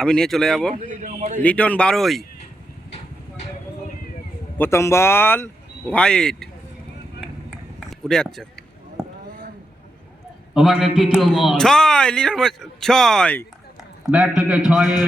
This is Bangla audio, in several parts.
আমি নিয়ে চলে যাব। লিটন 12ই, প্রথম বল হোয়াইট, উঠে যাচ্ছে। 6 লিটন 6,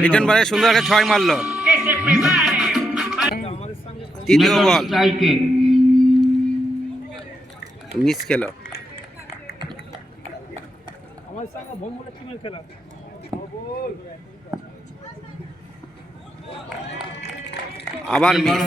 লিটন 12 সুন্দর একটা 6 মারলো। তৃতীয় বল মিস খেলো। আবার মিস।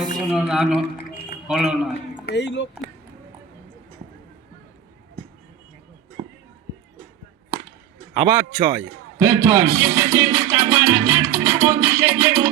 আবার 6।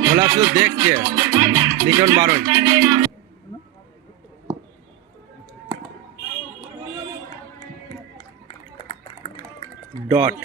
ভোলা শুধু দেখছে। লিটন 12ই, ডট।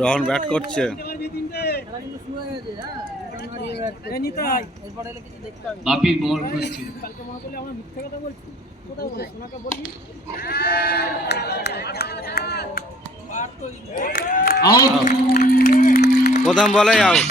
রহন ব্যাট করছে। বাপি বল করছে। আউট, প্রথম বলে আউট।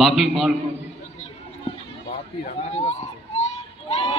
বাপি বল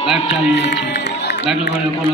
ব্যাট চালিয়ে যাচ্ছে। ব্যাট ওভারের কোনো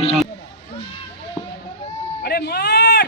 আরে মার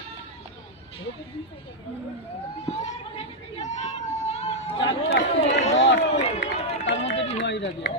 তার মধ্যে কি হয় এটা দিয়ে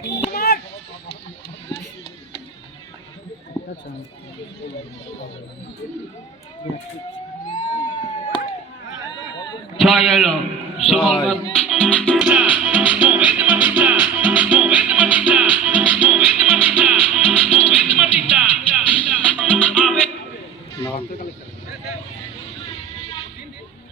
6 এলো।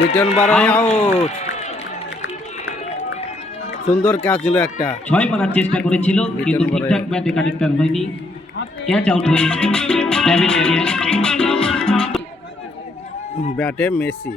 লিটন 12ই আউট। সুন্দর ক্যাচ ছিল একটা। 6 মারার চেষ্টা করেছিল কিন্তু ঠিকঠাক ব্যাটে কানেক্টর হয়নি। ক্যাচ আউট হয়ে ব্যাটে মেসি।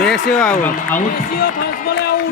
মেসিও আউট।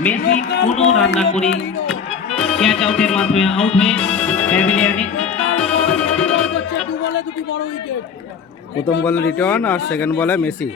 মেসি কোনো রান না করে ক্যাচ আউটের মাধ্যমে আউট হয়ে প্যাভিলিয়নে। প্রথম বলে রিটার্ন আর সেকেন্ড বলে মেসি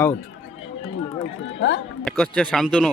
আউট। এক হচ্ছে শান্তনু।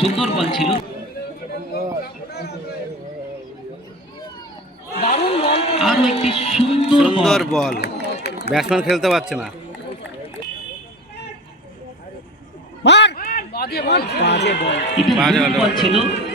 সুন্দর বল ছিল। আরো একটি সুন্দর বল। ব্যাটসম্যান খেলতে পারছে না। বল ছিল,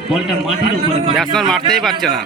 বলটা মাটির উপরে। ব্যাটসম্যান মারতেই পারছে না।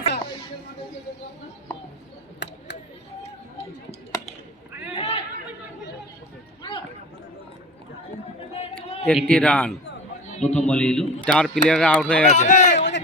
একটি রান। প্রথম বলে এলো। 4 প্লেয়ার আউট হয়ে গেছে।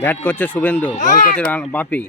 ব্যাট করছে শুভেন্দু, বল করছে বাপি।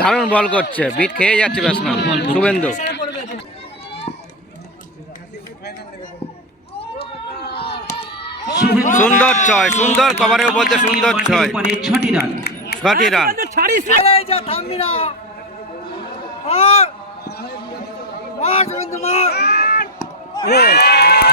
দারুণ বল করছে, বিট খেয়ে যাচ্ছে ব্যাটসম্যান শুভেন্দু। সুন্দর 6, সুন্দর কভারের উপর দিয়ে সুন্দর 6। 6টি রান। 6টি রান।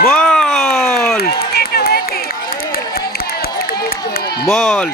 বল বল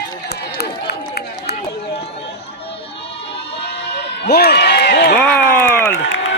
বল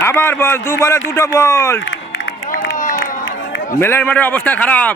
আবার বল। 2 বলে 2টো বল। মেলের মাঠের অবস্থা খারাপ।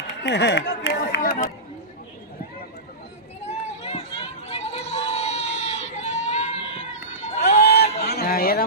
এরা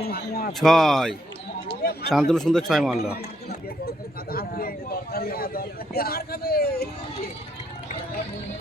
ছয়। শান্তনু সুন্দর 6 মারলো।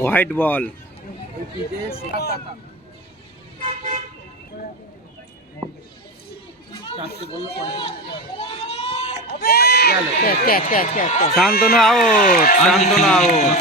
White ball. Shantanu out, Shantanu out.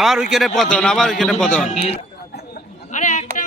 আবার উইকেটে পতন, আবার উইকেটে পতন। আরে একটা